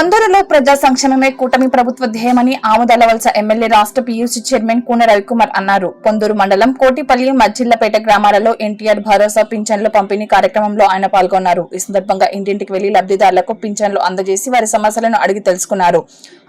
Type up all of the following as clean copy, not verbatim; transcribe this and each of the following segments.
పొందూరులో ప్రజా సంక్షేమమే కూటమి ప్రభుత్వ ధ్యేయమని ఆమదాలవలస ఎమ్మెల్యే రాష్ట్ర పీయూసీ చైర్మన్ కూన రవికుమార్ అన్నారు. పొందూరు మండలం కోటిపల్లి, మజ్జిల్లపేట గ్రామాలలో ఎన్టీఆర్ భరోసా పింఛన్ల పంపిణీ కార్యక్రమంలో ఆయన పాల్గొన్నారు. ఈ సందర్భంగా ఇంటింటికి వెళ్లి లబ్ధిదారులకు పింఛన్లు అందజేసి వారి సమస్యలను అడిగి తెలుసుకున్నారు.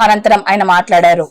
అనంతరం ఆయన మాట్లాడారు.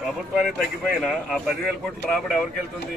ప్రభుత్వానికి తగ్గిపోయినా ఆ 10,000 కోట్ల రాబడి ఎవరికి వెళ్తుంది?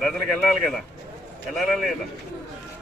ప్రజలకు వెళ్ళాలి కదా, వెళ్ళాలా లేదా?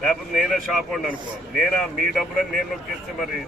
లేకపోతే నేనే షాప్ ఉండి అనుకో, నేనా మీ డబ్బులని నేను నొక్కిస్తే మరి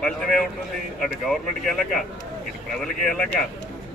ఫలితం ఏముంటుంది? అటు గవర్నమెంట్కి వెళ్ళక, ఇటు ప్రజలకి వెళ్ళక,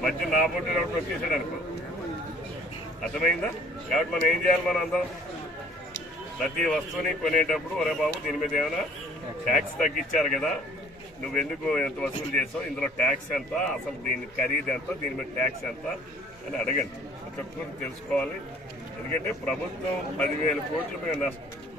మధ్య నా పొట్టి ఒకటి నొక్కేసాడు అనుకో. అర్థమైందా? కాబట్టి మనం ఏం చేయాలి? మనం అందరం ప్రతి వస్తువుని కొనేటప్పుడు ఒరే బాబు దీని మీద ఏమైనా ట్యాక్స్ తగ్గించారు కదా, నువ్వెందుకు ఎంత వసూలు చేసావు, ఇందులో ట్యాక్స్ ఎంత, అసలు దీని ఖరీదు ఎంత, దీని మీద ట్యాక్స్ ఎంత అని అడగండి. ప్రతి ఒక్కరు తెలుసుకోవాలి. ఎందుకంటే ప్రభుత్వం 10,000 కోట్ల మీద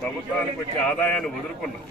ప్రభుత్వానికి వచ్చే ఆదాయాన్ని వదులుకున్నాం.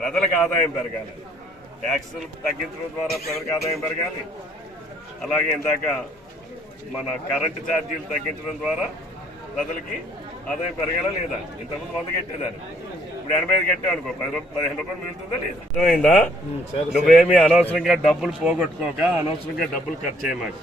ప్రజలకు ఆదాయం పెరగాలి, ట్యాక్సులు తగ్గించడం ద్వారా ప్రజలకు ఆదాయం పెరగాలి. అలాగే ఇందాక మన కరెంటు ఛార్జీలు తగ్గించడం ద్వారా ప్రజలకి ఆదాయం పెరగాలా లేదా? ఇంతకుముందు 100 కట్టేదాన్ని, ఇప్పుడు 85 కట్టావు అనుకో, 15 రూపాయలు మిగులుతుందా లేదా? అర్థమైందా? నువ్వేమీ అనవసరంగా డబ్బులు పోగొట్టుకోక, అనవసరంగా డబ్బులు ఖర్చు చేయమాకు.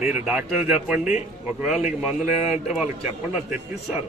మీరు డాక్టర్ చెప్పండి, ఒకవేళ నీకు మందు లేదంటే వాళ్ళకి చెప్పండి, అది తెప్పిస్తారు.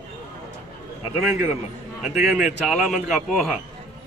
అర్థమైంది కదమ్మా? అంతేగాని మీరు చాలా మందికి అపోహ,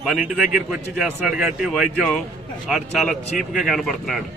మన ఇంటి దగ్గరికి వచ్చి చేస్తున్నాడు కాబట్టి వైద్యం ఆడు చాలా చీప్గా కనపడుతున్నాడు.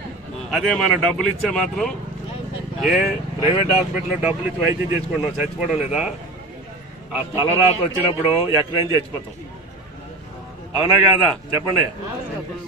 అదే మనం డబ్బులు ఇచ్చే మాత్రం ఏ ప్రైవేట్ హాస్పిటల్లో డబ్బులు ఇచ్చి వైద్యం చేసుకుంటున్నాం, చచ్చిపోవడం లేదా? ఆ తలరాత వచ్చినప్పుడు ఎక్కడి నుంచి చచ్చిపోతాం. అవునా కాదా? చెప్పండి,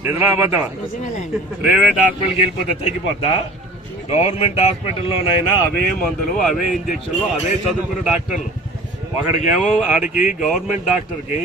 నిజమా అబద్ధమా? ప్రైవేట్ హాస్పిటల్కి వెళ్ళిపోతే తగ్గిపోద్దా? గవర్నమెంట్ హాస్పిటల్లోనైనా అవే మందులు, అవే ఇంజక్షన్లు, అవే చదువుకున్న డాక్టర్లు. ఒకడికేమో ఆడికి గవర్నమెంట్ డాక్టర్కి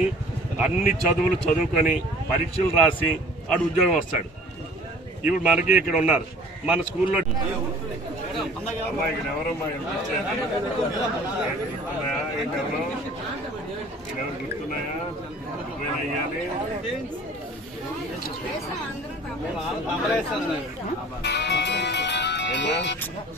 అన్ని చదువులు చదువుకొని పరీక్షలు రాసి ఆడు ఉద్యోగం వస్తాడు. ఇప్పుడు మనకి ఇక్కడ ఉన్నారు మన స్కూల్లో. అమ్మా ఇక్కడ ఎవరమ్మా గుర్తున్నాయా? ఏంటెవరు గుర్తున్నాయా? అయ్యాలి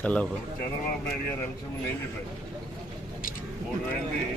చంద్రబాబు నాయుడు గారు ఎలక్షన్ ఏం చెప్పారు? 3,000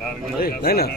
4,000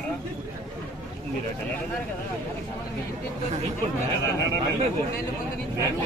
నేను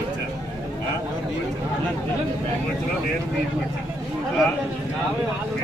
వచ్చాను, నేను మీకు వచ్చాను.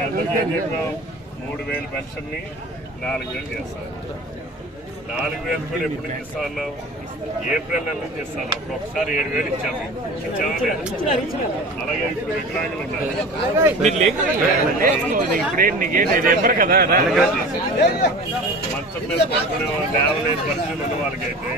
అందరికీ ఏం చెప్పాం? 3,000 పెన్షన్ని 4,000 చేస్తాను. 4,000 కూడా ఎప్పుడు నుంచి ఇస్తా ఉన్నాం? ఏప్రిల్ నెల నుంచి ఇస్తాను. అప్పుడు ఒకసారి 7,000 ఇచ్చాము. ఇచ్చామా లేదా? అలాగే ఇప్పుడు వికలాంగులు ఉన్నారు. మంచం మీద పడుకునే లేవలేని పరిస్థితులు ఉన్న వాళ్ళకైతే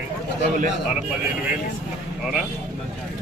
మన 15,000 ఇస్తున్నాం. అవునా?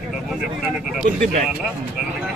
ఇంతకుముందు ఎప్పుడైనా డబ్బులు ఇచ్చేవాళ్ళ ప్రజలకి.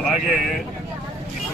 అలాగే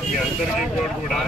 మీ అందరికీ కూడా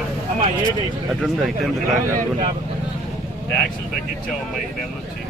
ట్యాక్సులు తగ్గించామమ్మా ఈ నెల నుంచి.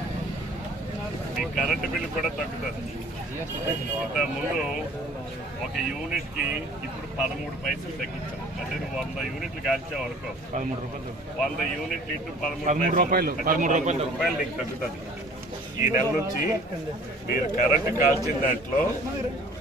మీ కరెంటు బిల్లు కూడా తగ్గుతుంది. ఇంతకుముందు ఒక యూనిట్కి ఇప్పుడు 13 పైసలు తగ్గించాం. అంటే నువ్వు 100 యూనిట్లు కాల్చావు అనుకో, 100 యూనిట్లు ఇంటూ 13 రూపాయలు నీకు తగ్గుతుంది. ఈ నెల నుంచి మీరు కరెంటు కాల్చిన దాంట్లో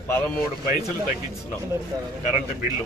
13 పైసలు తగ్గిస్తున్నాం కరెంటు బిల్లు.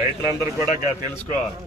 రైతులందరూ కూడా తెలుసుకోవాలి,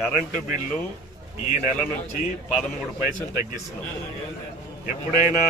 కరెంటు బిల్లు ఈ నెల నుంచి 13 పైసలు తగ్గిస్తున్నాం. ఎప్పుడైనా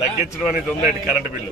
తగ్గించడం అనేది ఉందండి? కరెంటు బిల్లు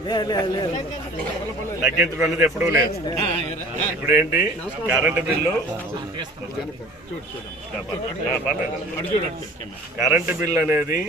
తగ్గించడం అనేది ఎప్పుడూ లేదు. ఇప్పుడేంటి కరెంటు బిల్లు? కరెంటు బిల్లు అనేది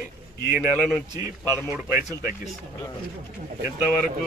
ఈ నెల నుంచి 13 పైసలు తగ్గిస్తాం. ఇంతవరకు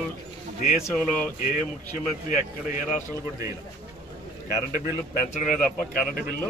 దేశంలో ఏ ముఖ్యమంత్రి ఎక్కడ ఏ రాష్ట్రంలో కూడా చేయలేదు. కరెంటు బిల్లు పెంచడమే తప్ప కరెంటు బిల్లు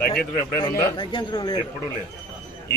తగ్గించడం ఎప్పుడైనా ఉందా? ఎప్పుడూ లేదు.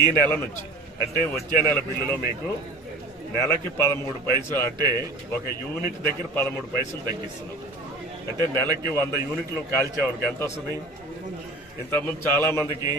ఈ నెల నుంచి అంటే వచ్చే నెల బిల్లులో మీకు నెలకి 13 పైసలు, అంటే ఒక యూనిట్ దగ్గర 13 పైసలు తగ్గిస్తున్నాం. అంటే నెలకి 100 యూనిట్లు కాల్చేవారికి ఎంత వస్తుంది? ఇంతకుముందు చాలా మందికి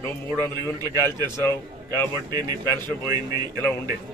నువ్వు 300 యూనిట్లు గాలి చేసావు కాబట్టి నీ పెన్షన్ పోయింది, ఇలా ఉండేది.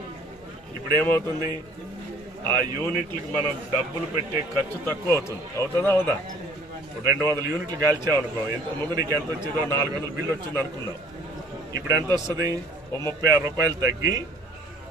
ఇప్పుడు ఏమవుతుంది, ఆ యూనిట్లకి మనం డబ్బులు పెట్టే ఖర్చు తక్కువ అవుతుంది. అవుతుందా అవుదా? 200 యూనిట్లు గాల్చామనుకో, ఇంతకుముందు నీకు ఎంత వచ్చిందో 400 బిల్లు వచ్చింది అనుకుందాం. ఇప్పుడు ఎంత వస్తుంది? 36 రూపాయలు తగ్గి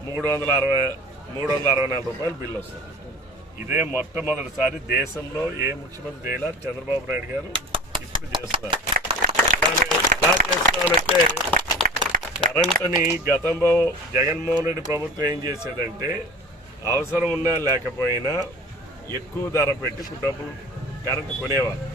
364 రూపాయలు బిల్లు వస్తుంది. ఇదే మొట్టమొదటిసారి దేశంలో ఏ ముఖ్యమంత్రి చేయాల, చంద్రబాబు నాయుడు గారు ఇప్పుడు చేస్తున్నారు. ఎలా చేస్తున్నారంటే, కరెంటుని గతంలో జగన్మోహన్ రెడ్డి ప్రభుత్వం ఏం చేసేదంటే, అవసరం ఉన్నా లేకపోయినా ఎక్కువ ధర పెట్టి డబ్బులు కరెంటు కొనేవాళ్ళు.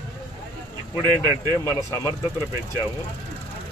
ఇప్పుడు ఏంటంటే మన సమర్థతను పెంచాము,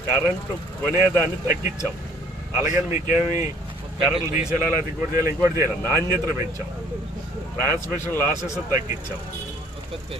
కరెంటు కొనేదాన్ని తగ్గించాం. అలాగే మీకేమి కరెంట్లు తీసేయాలి, అది ఇంకోటి చేయాలి, ఇంకోటి చేయాలి, నాణ్యతను పెంచాం, ట్రాన్స్మిషన్ లాసెస్ తగ్గించాం.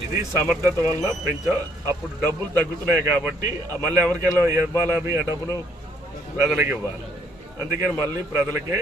ఇది సమర్థత వల్ల పెంచాం. అప్పుడు డబ్బులు తగ్గుతున్నాయి కాబట్టి మళ్ళీ ఎవరికి ఇవ్వాలి, అవి ఆ డబ్బులు ప్రజలకు ఇవ్వాలి. అందుకని మళ్ళీ ప్రజలకే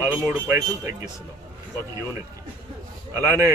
13 పైసలు తగ్గిస్తున్నాం ఒక యూనిట్కి. అలానే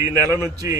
ఈ నెల నుంచి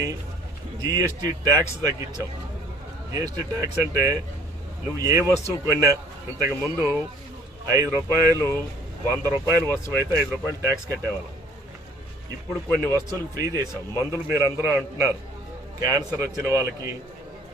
జిఎస్టీ ట్యాక్స్ తగ్గించాం. జిఎస్టీ ట్యాక్స్ అంటే నువ్వు ఏ వస్తువు కొన్నా, ఇంతకుముందు 5 రూపాయలు 100 రూపాయల వస్తువు అయితే 5 రూపాయలు ట్యాక్స్ కట్టేవాళ్ళం. ఇప్పుడు కొన్ని వస్తువులు ఫ్రీ చేసాం. మందులు మీరు అందరూ అంటున్నారు, క్యాన్సర్ వచ్చిన వాళ్ళకి,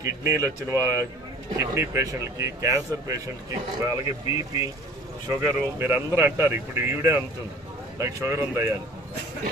కిడ్నీలు వచ్చిన వాళ్ళకి, కిడ్నీ పేషెంట్లకి, క్యాన్సర్ పేషెంట్కి, అలాగే బీపీ, షుగరు మీరందరూ అంటారు. ఇప్పుడు ఈవిడే అంటుంది నాకు షుగర్ ఉందయ్యా అని.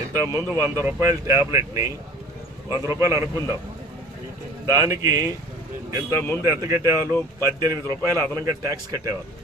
ఇంతకుముందు 100 రూపాయల ట్యాబ్లెట్ని 100 రూపాయలు అనుకుందాం, దానికి ఇంతకుముందు ఎంత కట్టేవాళ్ళు? 18 రూపాయలు అదనంగా ట్యాక్స్ కట్టేవాళ్ళు.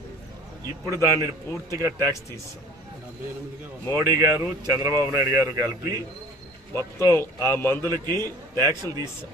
ఇప్పుడు దాన్ని పూర్తిగా ట్యాక్స్ తీస్తాం. మోడీ గారు, చంద్రబాబు నాయుడు గారు కలిపి మొత్తం ఆ మందులకి ట్యాక్సులు తీస్తాం.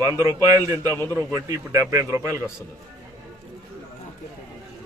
100 రూపాయలు ఇంతకుముందు నువ్వు కొంటే ఇప్పుడు 78 రూపాయలకి వస్తుంది.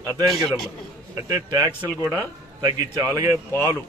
అర్థమైంది కదమ్మా? అంటే ట్యాక్సులు కూడా తగ్గించాం. అలాగే పాలు,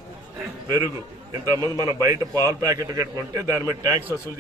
పెరుగు, ఇంతకుముందు మనం బయట పాలు ప్యాకెట్ కట్టుకుంటే దాని మీద ట్యాక్స్ వసూలు